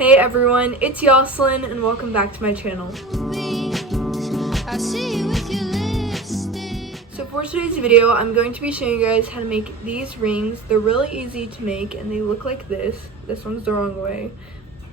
Hey everyone, it's Yoselin and welcome back to my channel. So for today's video, I'm going to be showing you guys how to make these rings. They're really easy to make and they look like this. This one's the wrong way.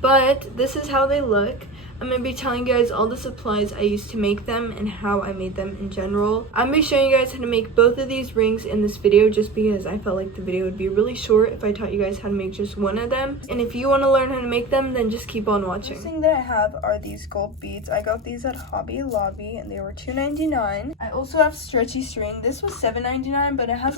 But this is how they look. I'm going to be telling you guys all the supplies I used to make them and how I made them in general. I'm going to be showing you guys how to make both of these rings in this video just because I felt like the video would be really short if I taught you guys how to make just one of them. And if you want to learn how to make them, then just keep on watching. The first thing that I have are these gold beads. I got these at Hobby Lobby and they were $2.99. I also have stretchy string. This was $7.99, but it has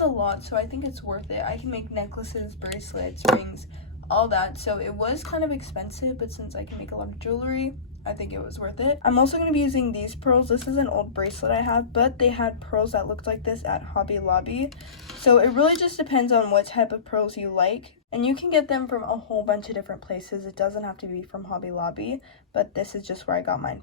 a lot, so I think it's worth it. I can make necklaces, bracelets, rings, all that. So it was kind of expensive, but since I can make a lot of jewelry, I think it was worth it. I'm also going to be using these pearls. This is an old bracelet I have, but they had pearls that looked like this at Hobby Lobby. So it really just depends on what type of pearls you like. And you can get them from a whole bunch of different places. It doesn't have to be from Hobby Lobby, but this is just where I got mine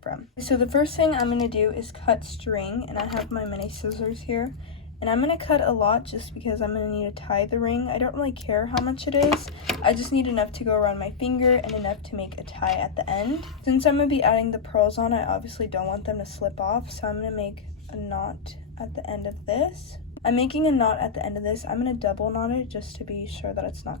from. So the first thing I'm going to do is cut string, and I have my mini scissors here. And I'm going to cut a lot just because I'm going to need to tie the ring. I don't really care how much it is. I just need enough to go around my finger and enough to make a tie at the end. Since I'm going to be adding the pearls on, I obviously don't want them to slip off. So I'm going to make a knot at the end of this. I'm making a knot at the end of this. I'm going to double knot it just to be sure that it's not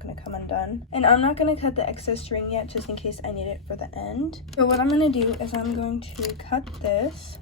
going to come undone. And I'm not going to cut the excess string yet just in case I need it for the end. So what I'm going to do is I'm going to cut this.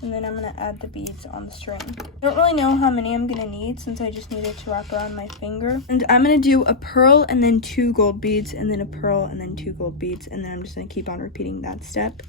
And then I'm going to add the beads on the string. I don't really know how many I'm going to need since I just need it to wrap around my finger. And I'm going to do a pearl and then 2 gold beads and then a pearl and then 2 gold beads. And then I'm just going to keep on repeating that step.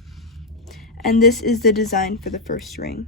And this is the design for the first ring.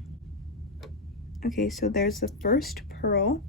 Okay, so there's the first pearl.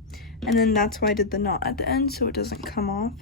And then that's why I did the knot at the end so it doesn't come off.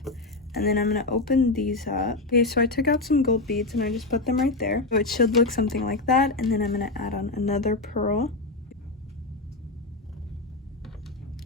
And then I'm going to open these up. Okay, so I took out some gold beads and I just put them right there. So it should look something like that. And then I'm going to add on another pearl.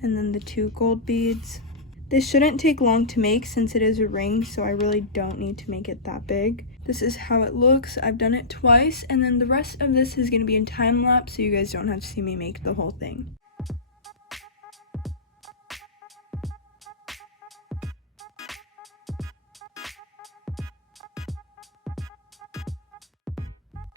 And then the 2 gold beads. This shouldn't take long to make since it is a ring, so I really don't need to make it that big. This is how it looks. I've done it twice. And then the rest of this is going to be in time lapse so you guys don't have to see me make the whole thing.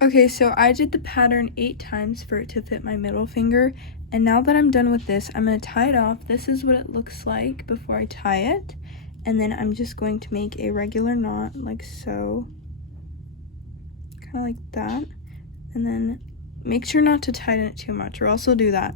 Okay, so I did the pattern 8 times for it to fit my middle finger. And now that I'm done with this, I'm going to tie it off. This is what it looks like before I tie it. And then I'm just going to make a regular knot like so. Kind of like that. And then make sure not to tighten it too much or else it'll do that.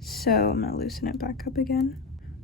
So I'm going to loosen it back up again.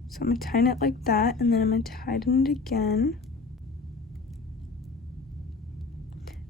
So I'm going to tighten it like that and then I'm going to tighten it again.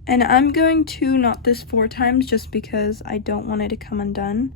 And I'm going to knot this 4 times just because I don't want it to come undone.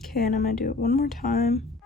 Okay, and I'm going to do it one more time.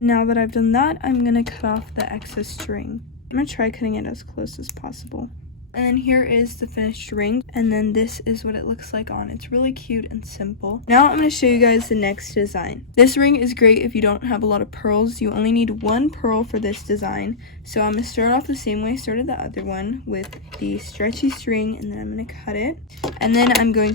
Now that I've done that, I'm going to cut off the excess string. I'm going to try cutting it as close as possible. And then here is the finished ring, and then this is what it looks like on. It's really cute and simple. Now I'm going to show you guys the next design. This ring is great if you don't have a lot of pearls. You only need 1 pearl for this design. So I'm going to start off the same way I started the other one with the stretchy string, and then I'm going to cut it. And then I'm going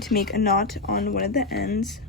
to make a knot on one of the ends.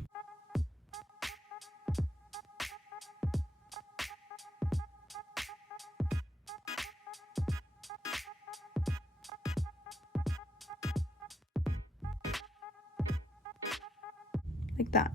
like that.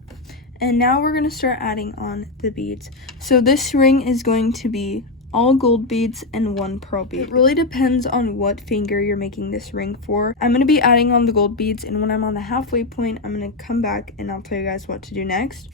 And now we're going to start adding on the beads. So this ring is going to be all gold beads and 1 pearl bead. It really depends on what finger you're making this ring for. I'm going to be adding on the gold beads, and when I'm on the halfway point, I'm going to come back and I'll tell you guys what to do next.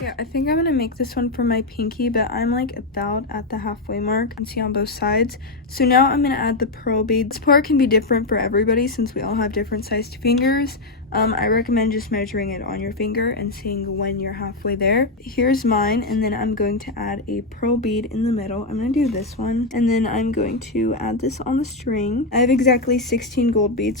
Yeah, I think I'm gonna make this one for my pinky, but I'm like about at the halfway mark. You can see on both sides. So now I'm gonna add the pearl beads. This part can be different for everybody since we all have different sized fingers. I recommend just measuring it on your finger and seeing when you're halfway there. Here's mine, and then I'm going to add a pearl bead in the middle. I'm gonna do this one, and then I'm going to add this on the string. I have exactly 16 gold beads,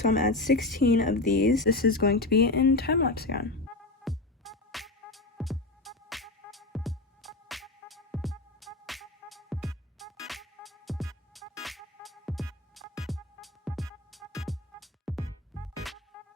so I'm gonna add 16 of these. This is going to be in time-lapse again.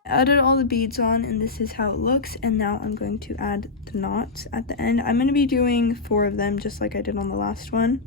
Added all the beads on, and this is how it looks. And now I'm going to add the knots at the end. I'm going to be doing 4 of them just like I did on the last one.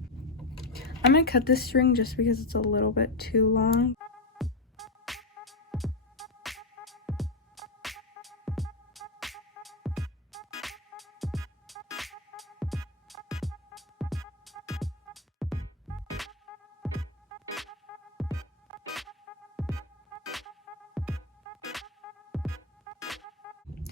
I'm going to cut this string just because it's a little bit too long.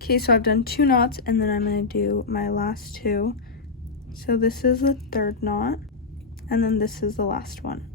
Okay, so I've done 2 knots, and then I'm going to do my last 2. So this is the 3rd knot, and then this is the last one.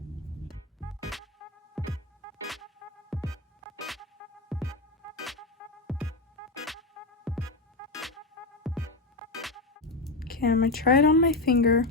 Okay, I'm going to try it on my finger.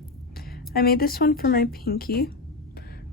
I made this one for my pinky.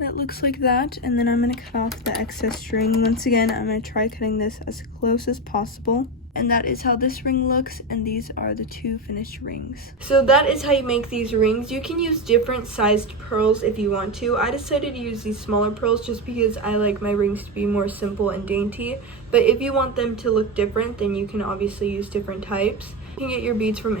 It looks like that, and then I'm going to cut off the excess string. Once again, I'm going to try cutting this as close as possible. And that is how this ring looks, and these are the 2 finished rings. So that is how you make these rings. You can use different sized pearls if you want to. I decided to use these smaller pearls just because I like my rings to be more simple and dainty. But if you want them to look different, then you can obviously use different types. You can get your beads from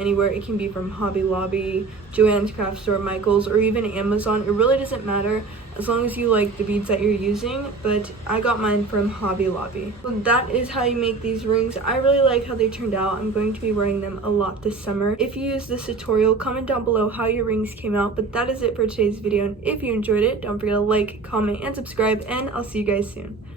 anywhere. It can be from Hobby Lobby, Joann's Craft Store, Michael's, or even Amazon. It really doesn't matter as long as you like the beads that you're using, but I got mine from Hobby Lobby. So that is how you make these rings. I really like how they turned out. I'm going to be wearing them a lot this summer. If you use this tutorial, comment down below how your rings came out. But that is it for today's video, and if you enjoyed it, don't forget to like, comment, and subscribe, and I'll see you guys soon.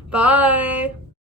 Bye!